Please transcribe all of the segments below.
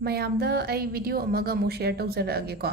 ꯃꯌꯥꯝꯗ ꯑꯩ ꯚꯤꯗꯤꯑꯣ ꯑꯃꯒ ꯑꯃꯨꯛ ꯁꯦꯌꯔ ꯇꯧꯖꯔꯛꯑꯒꯦꯀꯣ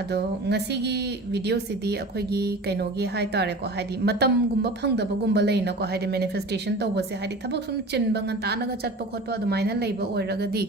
ꯑꯗꯣ ꯉꯁꯤꯒꯤ ꯚꯤꯗꯤꯑꯣꯁꯤꯗꯤ ꯑꯩꯈꯣꯏꯒꯤ ꯀꯩꯅꯣꯒꯤ ꯍꯥꯏꯇꯥꯔꯦꯀꯣ ꯍꯥꯏꯗꯤ ꯃꯇꯝꯒꯨꯝꯕ ꯐꯪꯗꯕꯒꯨꯝꯕ ꯂꯩꯅꯀꯣ ꯍꯥꯏꯗꯤ ꯃꯦꯅꯤꯐꯦꯁꯇꯦꯁꯟ ꯇꯧꯕꯁꯦ ꯍꯥꯏꯗꯤ ꯊꯕꯛ ꯁꯨꯝ ꯆꯤꯟꯕ ꯉꯟꯇꯥꯅꯒ ꯆꯠꯄ ꯈꯣꯠꯄ ꯑꯗꯨꯃꯥꯏꯅ ꯂꯩꯕ ꯑꯣꯏꯔꯒꯗꯤ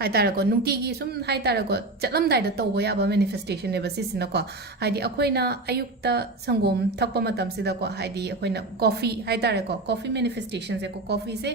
ꯍꯥꯏꯇꯥꯔꯦꯀꯣ ꯅꯨꯡꯇꯤꯒꯤ ꯁꯨꯝ ꯍꯥꯏꯇꯥꯔꯦꯀꯣ ꯆꯠꯂꯝꯗꯥꯏꯗ ꯇꯧꯕ ꯌꯥꯕ ꯃꯦꯅꯤꯐꯦꯁꯇꯦꯁꯟꯅꯦꯕ ꯁꯤꯁꯤꯅꯀꯣ ꯍꯥꯏꯗꯤ ꯑꯩꯈꯣꯏꯅ ꯑꯌꯨꯛꯇ ꯁꯪꯒꯣꯝ ꯊꯛꯄ ꯃꯇꯝꯁꯤꯗꯀꯣ ꯍꯥꯏꯗꯤ ꯑꯩꯈꯣꯏꯅ ꯀꯣꯐꯤ ꯍꯥꯏꯇꯥꯔꯦꯀꯣ ꯀꯣꯐꯤ ꯃꯦꯅꯤꯐꯦꯁꯇꯦꯁꯟꯁꯦꯀꯣ ꯀꯣꯐꯤꯁꯦ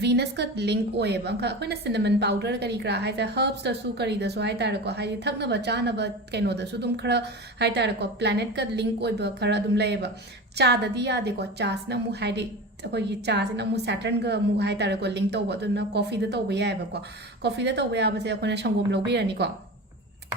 ꯚꯤꯅꯁꯀ ꯂꯤꯡꯛ ꯑꯣꯏꯌꯦꯕ ꯑꯩꯈꯣꯏꯅ ꯁꯤꯅꯃꯟ ꯄꯥꯎꯗꯔ ꯀꯔꯤ ꯀꯔꯥ ꯍꯥꯏꯁꯦ ꯍꯔꯕꯁꯇꯁꯨ ꯀꯔꯤꯗꯁꯨ ꯍꯥꯏꯇꯥꯔꯦꯀꯣ ꯍꯥꯏꯗꯤ ꯊꯛꯅꯕ ꯆꯥꯅꯕ ꯀꯩꯅꯣꯗꯁꯨ ꯑꯗꯨꯝ ꯈꯔ ꯍꯥꯏꯇꯥꯔꯦꯀꯣ ꯄ꯭ꯂꯥꯅꯦꯠꯀ ꯂꯤꯡꯛ ꯑꯣꯏꯕ ꯈꯔ ꯑꯗꯨꯝ ꯂꯩꯌꯦꯕ ꯆꯥꯗꯗꯤ ꯌꯥꯗꯦꯀꯣ ꯆꯥꯁꯤꯅ ꯑꯃꯨꯛ ꯍꯥꯏꯗꯤ ꯑꯩꯈꯣꯏꯒꯤ ꯆꯥꯁꯤꯅ ꯑꯃꯨꯛ ꯁꯦꯇꯔꯟꯒ ꯑꯃꯨꯛ ꯍꯥꯏꯇꯥꯔꯦꯀꯣ ꯂꯤꯡꯛ ꯇꯧꯕ ꯑꯗꯨꯅ ꯀꯣꯐꯤꯗ ꯇꯧꯕ ꯌꯥꯏꯑꯕꯀꯣ ꯀꯣꯐꯤꯗ ꯇꯧꯕ ꯌꯥꯕꯁꯦ ꯑꯩꯈꯣꯏꯅ ꯁꯪꯒꯣꯝ ꯂꯧꯕꯤꯔꯅꯤꯀꯣ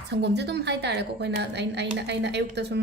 ꯁꯪꯒꯣꯝꯁꯦ ꯑꯗꯨꯝ ꯍꯥꯏꯇꯥꯔꯦꯀꯣ ꯑꯩꯅ ꯑꯌꯨꯛꯇ ꯁꯨꯝ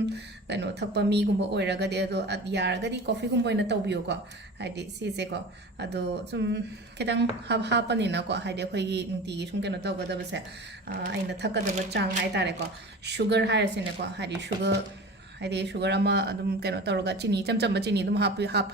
ꯀꯩꯅꯣ ꯊꯛꯄ ꯃꯤꯒꯨꯝꯕ ꯑꯣꯏꯔꯒꯗꯤ ꯑꯗꯣ ꯌꯥꯔꯒꯗꯤ ꯀꯣꯐꯤꯒꯨꯝꯕ ꯑꯣꯏꯅ ꯇꯧꯕꯤꯌꯨꯀꯣ ꯍꯥꯏꯗꯤ ꯁꯤꯁꯦꯀꯣ ꯑꯗꯣ ꯁꯨꯝ ꯈꯤꯇꯪ ꯍꯥꯞꯄꯅꯤꯅꯀꯣ ꯍꯥꯏꯗꯤ ꯑꯩꯈꯣꯏꯒꯤ ꯅꯨꯡꯇꯤꯒꯤ ꯁꯨꯝ ꯀꯩꯅꯣ ꯇꯧꯒꯗꯕꯁꯦ ꯑꯩꯅ ꯊꯛꯀꯗꯕ ꯆꯥꯡ ꯍꯥꯏꯇꯥꯔꯦꯀꯣ ꯁꯨꯒꯔ ꯍꯥꯏꯔꯁꯤꯅꯦꯀꯣ ꯍꯥꯏꯗꯤ ꯁꯨꯒꯔ ꯍꯥꯏꯗꯤ ꯁꯨꯒꯔ ꯑꯃ ꯑꯗꯨꯝ ꯀꯩꯅꯣ ꯇꯧꯔꯒ ꯆꯤꯅꯤ ꯏꯆꯝ ꯆꯝꯕ ꯆꯤꯅꯤ ꯑꯗꯨꯝ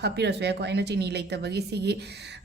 ꯍꯥꯞꯄꯤꯔꯁꯨ ꯌꯥꯏꯀꯣ ꯑꯩꯅ ꯆꯤꯅꯤ ꯂꯩꯇꯕꯒꯤ ꯁꯤꯒꯤ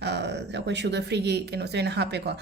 ꯑꯩꯈꯣꯏ ꯁꯨꯒꯔ ꯐ꯭ꯔꯤꯒꯤ ꯀꯩꯅꯣꯁꯦ ꯑꯣꯏꯅ ꯍꯥꯞꯄꯦꯀꯣ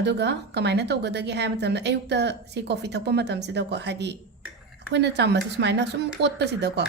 ꯑꯗꯨꯒ ꯀꯃꯥꯏꯅ ꯇꯧꯒꯗꯒꯦ ꯍꯥꯏꯕ ꯃꯇꯝꯗ ꯑꯌꯨꯛꯇ ꯁꯤ ꯀꯣꯐꯤ ꯊꯛꯄ ꯃꯇꯝꯁꯤꯗꯀꯣ ꯍꯥꯏꯗꯤ ꯑꯩꯈꯣꯏꯅ ꯆꯥꯃꯁꯁꯦ ꯁꯨꯃꯥꯏꯅ ꯁꯨꯝ ꯑꯣꯠꯄꯁꯤꯗꯀꯣ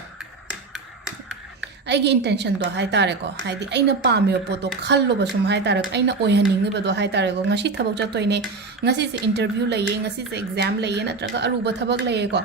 ꯑꯩꯒꯤ ꯏꯟꯇꯦꯟꯁꯟꯗꯣ ꯍꯥꯏꯇꯥꯔꯦꯀꯣ ꯍꯥꯏꯗꯤ ꯑꯩꯅ ꯄꯥꯝꯃꯤꯕ ꯄꯣꯠꯇꯣ ꯈꯜꯂꯨꯕ ꯁꯨꯝ ꯍꯥꯏꯇꯥꯔꯦ ꯑꯩꯅ ꯑꯣꯏꯍꯟꯅꯤꯡꯉꯤꯕꯗꯣ ꯍꯥꯏꯇꯥꯔꯦꯀꯣ ꯉꯁꯤ ꯊꯕꯛ ꯆꯠꯇꯣꯏꯅꯦ ꯉꯁꯤꯁꯦ ꯏꯟꯇꯔꯚ꯭ꯌꯨ ꯂꯩꯌꯦ ꯉꯁꯤꯁꯦ ꯑꯦꯛꯖꯥꯝ ꯂꯩꯌꯦ ꯅꯠꯇ꯭ꯔꯒ ꯑꯔꯨꯕ ꯊꯕꯛ ꯂꯩꯌꯦꯀꯣ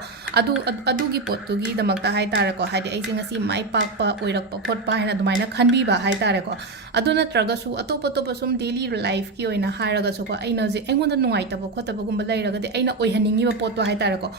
ꯑꯗꯨꯒꯤ ꯄꯣꯠꯇꯨꯒꯤꯗꯃꯛꯇ ꯍꯥꯏꯇꯥꯔꯦꯀꯣ ꯍꯥꯏꯗꯤ ꯑꯩꯁꯦ ꯉꯁꯤ ꯃꯥꯏ ꯄꯥꯛꯄ ꯑꯣꯏꯔꯛꯄ ꯈꯣꯠꯄ ꯍꯥꯏꯅ ꯑꯗꯨꯃꯥꯏꯅ ꯈꯟꯕꯤꯕ ꯍꯥꯏꯇꯥꯔꯦꯀꯣ ꯑꯗꯨ ꯅꯠꯇ꯭ꯔꯒꯁꯨ ꯑꯇꯣꯞꯄ ꯁꯨꯝ ꯗꯦꯂꯤ ꯂꯥꯏꯐꯀꯤ ꯑꯣꯏꯅ ꯍꯥꯏꯔꯒꯁꯨꯀꯣ ꯑꯩꯅ ꯍꯧꯖꯤꯛ ꯑꯩꯉꯣꯟꯗ ꯅꯨꯡꯉꯥꯏꯇꯕ ꯈꯣꯠꯇꯕꯒꯨꯝꯕ ꯂꯩꯔꯒꯗꯤ ꯑꯩꯅ ꯑꯣꯏꯍꯟꯅꯤꯡꯉꯤꯕ ꯄꯣꯠꯇꯣ ꯍꯥꯏꯇꯥꯔꯦꯀꯣ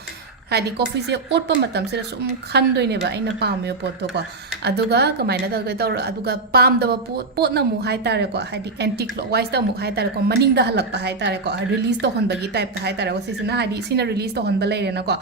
ꯍꯥꯏꯗꯤ ꯀꯣꯐꯤꯁꯦ ꯑꯣꯠꯄ ꯃꯇꯝꯁꯤꯗ ꯁꯨꯝ ꯈꯟꯗꯣꯏꯅꯦꯕ ꯑꯩꯅ ꯄꯥꯝꯃꯤꯕ ꯄꯣꯠꯇꯣꯀꯣ ꯑꯗꯨꯒ ꯀꯃꯥꯏꯅ ꯇꯧꯒꯦ ꯇꯧꯔ ꯑꯗꯨꯒ ꯄꯥꯝꯗꯕ ꯄꯣꯠꯅ ꯑꯃꯨꯛ ꯍꯥꯏꯇꯥꯔꯦꯀꯣ ꯍꯥꯏꯗꯤ ꯑꯦꯟꯇꯤ ꯀ꯭ꯂꯣꯛꯋꯥꯏꯁꯇ ꯑꯃꯨꯛ ꯍꯥꯏꯇꯥꯔꯦꯀꯣ ꯃꯅꯤꯡꯗ ꯍꯜꯂꯛꯄ ꯍꯥꯏꯇꯥꯔꯦꯀꯣ ꯔꯤꯂꯤꯁ ꯇꯧꯍꯟꯕꯒꯤ ꯇꯥꯏꯞꯇ ꯍꯥꯏꯇꯥꯔꯦꯀꯣ ꯁꯤꯁꯤꯅ ꯍꯥꯏꯗꯤ ꯁꯤꯅ ꯔꯤꯂꯤꯁ ꯇꯧꯍꯟꯕ ꯂꯩꯔꯦꯅꯀꯣ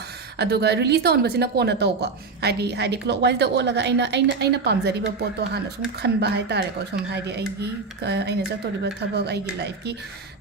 ꯑꯗꯨꯒ ꯔꯤꯂꯤꯁ ꯇꯧꯍꯟꯕꯁꯤꯅ ꯀꯣꯟꯅ ꯇꯧꯀꯣ ꯍꯥꯏꯗꯤ ꯀ꯭ꯂꯣꯛꯋꯥꯏꯁꯇ ꯑꯣꯜꯂꯒ ꯑꯩꯅ ꯄꯥꯝꯖꯔꯤꯕ ꯄꯣꯠꯇꯣ ꯍꯥꯟꯅ ꯁꯨꯝ ꯈꯟꯕ ꯍꯥꯏꯇꯥꯔꯦꯀꯣ ꯁꯨꯝ ꯍꯥꯏꯗꯤ ꯑꯩꯅ ꯆꯠꯇꯣꯔꯤꯕ ꯊꯕꯛ ꯑꯩꯒꯤ ꯂꯥꯏꯐꯀꯤ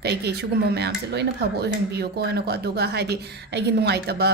ꯀꯩꯀꯩ ꯁꯤꯒꯨꯝꯕ ꯃꯌꯥꯝꯁꯦ ꯂꯣꯏꯅ ꯐꯕ ꯑꯣꯏꯍꯟꯕꯤꯌꯨꯀꯣ ꯍꯥꯏꯅꯀꯣ ꯑꯗꯨꯒ ꯍꯥꯏꯗꯤ ꯑꯩꯒꯤ ꯅꯨꯡꯉꯥꯏꯇꯕ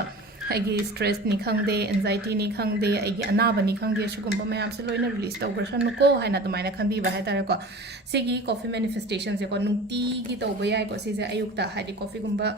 ꯑꯩꯒꯤ ꯁ꯭ꯇ꯭ꯔꯦꯁꯅꯤ ꯈꯪꯗꯦ ꯑꯦꯟꯖꯥꯏꯇꯤꯅꯤ ꯈꯪꯗꯦ ꯑꯩꯒꯤ ꯑꯅꯥꯕꯅꯤ ꯈꯪꯗꯦ ꯁꯤꯒꯨꯝꯕ ꯃꯌꯥꯝꯁꯦ ꯂꯣꯏꯅ ꯔꯤꯂꯤꯁ ꯇꯧꯈ꯭ꯔꯁꯅꯨꯀꯣ ꯍꯥꯏꯅ ꯑꯗꯨꯃꯥꯏꯅ ꯈꯟꯕꯤꯕ ꯍꯥꯏꯇꯥꯔꯦꯀꯣ ꯁꯤꯒꯤ ꯀꯣꯐꯤ ꯃꯦꯅꯤꯐꯦꯁꯇꯦꯁꯟꯁꯦꯀꯣ ꯅꯨꯡꯇꯤꯒꯤ ꯇꯧꯕ ꯌꯥꯏꯀꯣ ꯁꯤꯁꯦ ꯑꯌꯨꯛꯇ ꯍꯥꯏꯗꯤ ꯀꯣꯐꯤꯒꯨꯝꯕ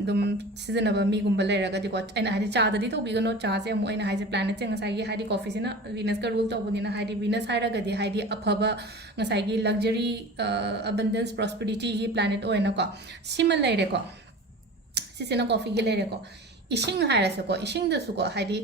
ꯑꯗꯨꯝ ꯁꯤꯖꯤꯟꯅꯕ ꯃꯤꯒꯨꯝꯕ ꯂꯩꯔꯒꯗꯤꯀꯣ ꯑꯩꯅ ꯍꯥꯏꯗꯤ ꯆꯥꯗꯗꯤ ꯇꯧꯕꯤꯒꯅꯣ ꯆꯥꯁꯦ ꯑꯃꯨꯛ ꯑꯩꯅ ꯍꯥꯏꯁꯦ ꯄ꯭ꯂꯥꯅꯦꯠꯁꯦ ꯉꯁꯥꯏꯒꯤ ꯍꯥꯏꯗꯤ ꯀꯣꯐꯤꯁꯤꯅ ꯚꯤꯅꯁꯀ ꯔꯨꯜ ꯇꯧꯕꯅꯤꯅ ꯍꯥꯏꯗꯤ ꯚꯤꯅꯁ ꯍꯥꯏꯔꯒꯗꯤ ꯍꯥꯏꯗꯤ ꯑꯐꯕ ꯉꯁꯥꯏꯒꯤ ꯂꯛꯖꯔꯤ ꯑꯕꯟꯗꯦꯟꯁ ꯄ꯭ꯔꯣꯁꯄꯤꯔꯤꯇꯤꯒꯤ ꯄ꯭ꯂꯥꯅꯦꯠ ꯑꯣꯏꯅꯀꯣ ꯁꯤꯃ ꯂꯩꯔꯦꯀꯣ ꯁꯤꯁꯤꯅ ꯀꯣꯐꯤꯒꯤ ꯂꯩꯔꯦꯀꯣ ꯏꯁꯤꯡ ꯍꯥꯏꯔꯁꯦꯀꯣ ꯏꯁꯤꯡꯗꯁꯨꯀꯣ ꯍꯥꯏꯗꯤ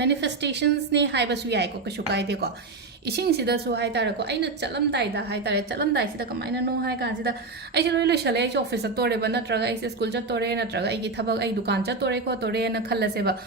ꯃꯦꯅꯤꯐꯦꯁꯇꯦꯁꯟꯁꯅꯦ ꯍꯥꯏꯕꯁꯨ ꯌꯥꯏꯀꯣ ꯀꯩꯁꯨ ꯀꯥꯏꯗꯦꯀꯣ ꯏꯁꯤꯡꯁꯤꯗꯁꯨ ꯍꯥꯏꯇꯥꯔꯦꯀꯣ ꯑꯩꯅ ꯆꯠꯂꯝꯗꯥꯏꯗ ꯍꯥꯏꯇꯥꯔꯦ ꯆꯠꯂꯝꯗꯥꯏꯁꯤꯗ ꯀꯃꯥꯏꯅꯅꯣ ꯍꯥꯏ ꯀꯥꯟꯁꯤꯗ ꯑꯩꯁꯦ ꯂꯣꯏ ꯂꯣꯏꯁꯜꯂꯦ ꯑꯩꯁꯦ ꯑꯣꯐꯤꯁ ꯆꯠꯇꯣꯔꯦꯕ ꯅꯠꯇ꯭ꯔꯒ ꯑꯩꯁꯦ ꯁ꯭ꯀꯨꯜ ꯆꯠꯇꯣꯔꯦ ꯅꯠꯇ꯭ꯔꯒ ꯑꯩꯒꯤ ꯊꯕꯛ ꯑꯩ ꯗꯨꯀꯥꯟ ꯆꯠꯇꯣꯔꯦ ꯈꯣꯠꯇꯣꯔꯦꯅ ꯈꯜꯂꯁꯦꯕ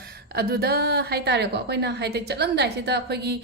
ꯑꯗꯨꯗ ꯍꯥꯏꯇꯥꯔꯦꯀꯣ ꯑꯩꯈꯣꯏꯅ ꯍꯥꯏꯗꯤ ꯆꯠꯂꯝꯗꯥꯏꯁꯤꯗ ꯑꯩꯈꯣꯏꯒꯤ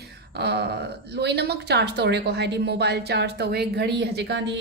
ꯂꯣꯏꯅꯃꯛ ꯆꯥꯔꯖ ꯇꯧꯔꯦꯀꯣ ꯍꯥꯏꯗꯤ ꯃꯣꯕꯥꯏꯜ ꯆꯥꯔꯖ ꯇꯧꯋꯦ ꯘꯔꯤ ꯍꯧꯖꯤꯛꯀꯥꯟꯗꯤ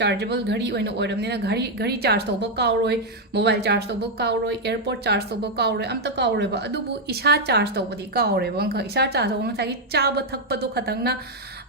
ꯆꯥꯔꯖꯦꯕꯜ ꯘꯔꯤ ꯑꯣꯏꯅ ꯑꯣꯏꯔꯕꯅꯤꯅ ꯘꯔꯤ ꯆꯥꯔꯖ ꯇꯧꯕ ꯀꯥꯎꯔꯣꯏ ꯃꯣꯕꯥꯏꯜ ꯆꯥꯔꯖ ꯇꯧꯕ ꯀꯥꯎꯔꯣꯏ ꯑꯦꯌꯔꯄꯣꯔꯠ ꯆꯥꯔꯖ ꯇꯧꯕ ꯀꯥꯎꯔꯣꯏ ꯑꯝꯇ ꯀꯥꯎꯔꯣꯏꯕ ꯑꯗꯨꯕꯨ ꯏꯁꯥ ꯆꯥꯔꯖ ꯇꯧꯕꯗꯤ ꯀꯥꯎꯔꯦꯕ ꯑꯃꯈꯛ ꯏꯁꯥ ꯆꯥꯔꯖ ꯇꯧꯕ ꯉꯁꯥꯏꯒꯤ ꯆꯥꯕ ꯊꯛꯄꯗꯣ ꯈꯇꯪꯅ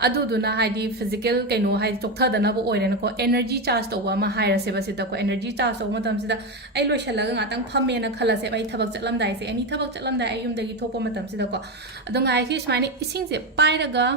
ꯑꯗꯨꯗꯨꯅ ꯍꯥꯏꯗꯤ ꯐꯤꯖꯤꯀꯦꯜ ꯀꯩꯅꯣ ꯍꯥꯏꯗꯤ ꯆꯣꯛꯊꯗꯅꯕ ꯑꯣꯏꯔꯦꯅꯀꯣ ꯑꯦꯅꯔꯖꯤ ꯆꯥꯔꯖ ꯇꯧꯕ ꯑꯃ ꯍꯥꯏꯔꯁꯦꯕ ꯁꯤꯗꯀꯣ ꯑꯦꯅꯔꯖꯤ ꯆꯥꯔꯖ ꯇꯧꯕ ꯃꯇꯝꯁꯤꯗ ꯑꯩ ꯂꯣꯏꯁꯜꯂꯒ ꯉꯥꯛꯇꯪ ꯐꯝꯃꯦꯅ ꯈꯜꯂꯁꯦꯕ ꯑꯩ ꯊꯕꯛ ꯆꯠꯂꯝꯗꯥꯏꯁꯦ ꯑꯦꯅꯤ ꯊꯕꯛ ꯆꯠꯂꯝꯗꯥꯏ ꯑꯩ ꯌꯨꯝꯗꯒꯤ ꯊꯣꯛꯄ ꯃꯇꯝꯁꯤꯗꯀꯣ ꯑꯗꯣ ꯉꯥꯏꯁꯤ ꯁꯨꯃꯥꯏꯅ ꯏꯁꯤꯡꯁꯦ ꯄꯥꯏꯔꯒ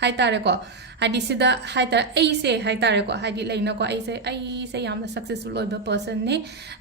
ꯍꯥꯏꯇꯥꯔꯦꯀꯣ ꯍꯥꯏꯗꯤ ꯁꯤꯗ ꯍꯥꯏꯇꯥꯔꯦ ꯑꯩꯁꯦ ꯍꯥꯏꯇꯥꯔꯦꯀꯣ ꯍꯥꯏꯗꯤ ꯂꯩꯅꯀꯣ ꯑꯩꯁꯦ ꯌꯥꯝꯅ ꯁꯛꯁꯦꯁꯐꯨꯜ ꯑꯣꯏꯕ ꯄꯔꯁꯟꯅꯦ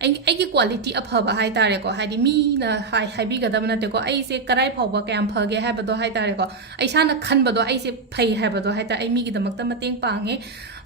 ꯑꯩꯒꯤ क्वालिटी अफब हाइतारेको हाइदि मीना हाइबिगदब नतेको अइसे कराइ फाउबा कयाम फगे हाइबदो हाइतारेको अइसाना खनबदो अइसे फै हाइबदो हाइता अइ मीगिदमक्ता मतेंग पांगे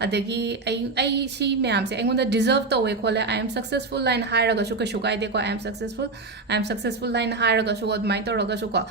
अदगी अइ सी म्यामसे अइंगोंदा डिजर्व तौवे खोले आई एम सक्सेसफुल लाइन हाइरगसु कशु काइदेको आई एम सक्सेसफुल लाइन हाइरगसु अदुमाइ तौरगसु को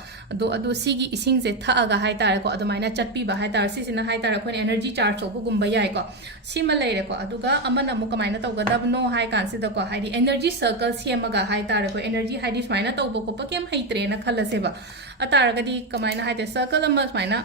अदु सिगी इसिंगसे थअगा हाइतारेको अदुमाइना चटपीबा हाइतार सिसिना हाइतार अखोइन एनर्जी चार्ज तौबगुंबा याइको सिमा लेरेको अदुगा अमना मु कमाइना तौगदबनो हाइ कांसिदको हाइदि एनर्जी सर्कल सेमगा हाइतारेको एनर्जी हाइदि सुमाइना तौबो खोपा केम हैत्रेना खल्लसेबा अतारगदि कमाइना हाइते सर्कल अमा सुमाइना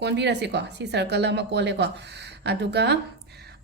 कोनबिरसेको सी सर्कल अमा कोलेको अदुगा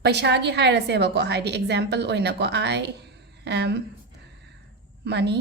पैसागी हाइरसेबको हाइदि एग्जांपल ओइनाको आई एम मनी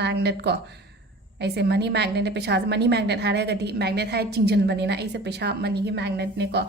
मैग्नेट को ऐसे मनी मैग्नेट पैसा मनी मैग्नेट है मैग्नेट है चिंजनबनीना ऐसे पैसा मनी की मैग्नेट ने को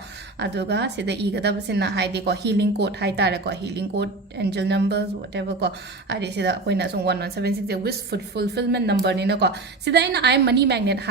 अदुगा सिदा इगदबसिना हाइदे को हीलिंग कोड हाइ तारे को healing code angel numbers whatever को हाइदे सिदा कोइना सो 1176 विश फुलफिलमेंट नंबर ने को सिदा इन आई मनी मैग्नेट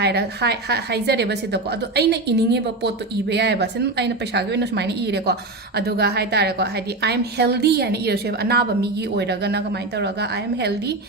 हाइजरेबा सिदा को अदु अइना इनिंगेबा पोत तो इबे यायबा सिन अइना पैसा के ओइना सुमाइना इरे को अदुगा हाइ तारे को हाइदे आई एम हेल्दी यानी इरसे अनाबा मिगी ओइरगना कमाइ तौरगा I am healthy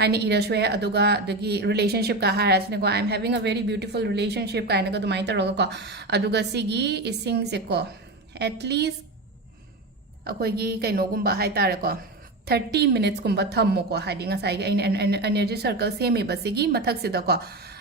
I need either way aduga the relationship ka haras ne ko I am having a very beautiful relationship ka na ko dumai ta ro ko aduga sigi ising se ko at least akoi gi kai no gumba hai ta re ko 30 minutes gumba thammo ko hadi nga sai energy circle same ba sigi mathak se da ko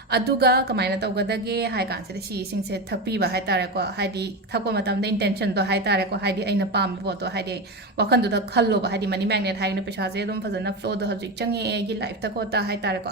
aduga kamaina tawgadage hai kan se si sing se thakpi ba hai tare ko hadi thakko matam da intention do hai tare ko hadi aina pam bo to hadi wakhan do da khallo ba hadi money magnet hai ne pesa je dum phajana flow do hajik change gi life ta ko ta hai tare ko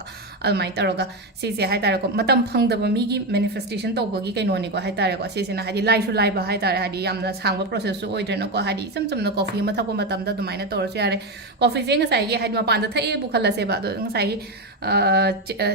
almai taroga si se hai tare ko matam phang da ba mi gi manifestation to bo gi kai no ni ko hai tare ko si se na hadi life to life ba hai tare hadi yamna sangba process su oidre no ko hadi sam na coffee ma thakko matam da dumai na tor su yare coffee je nga sai gi hadi ma pan da thai bu khala se ba do nga sai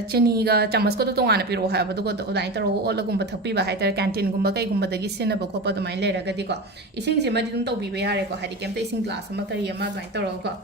chini ga chamas ko तो आना पिरो है बदुको तो उदाई तरो ओला गुम्बा थपी बा हाइतर canteen गुम्बा कई गुम्बा दगी सिन बको प तो माइ लेरगदि को इसिंग सिमा दिम तो बिबे यारे को हादि केम ते इसिंग ग्लास मा करी मा जाई तरो को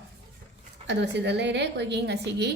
अदो सिदा लेरे को गी ngasiगी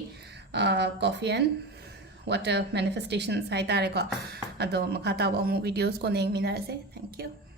कॉफी एंड वाटर मैनिफेस्टेशंस हाइतारे को अदो मखा ताव अमु वीडियोस को नेंग मिना से थैंक यू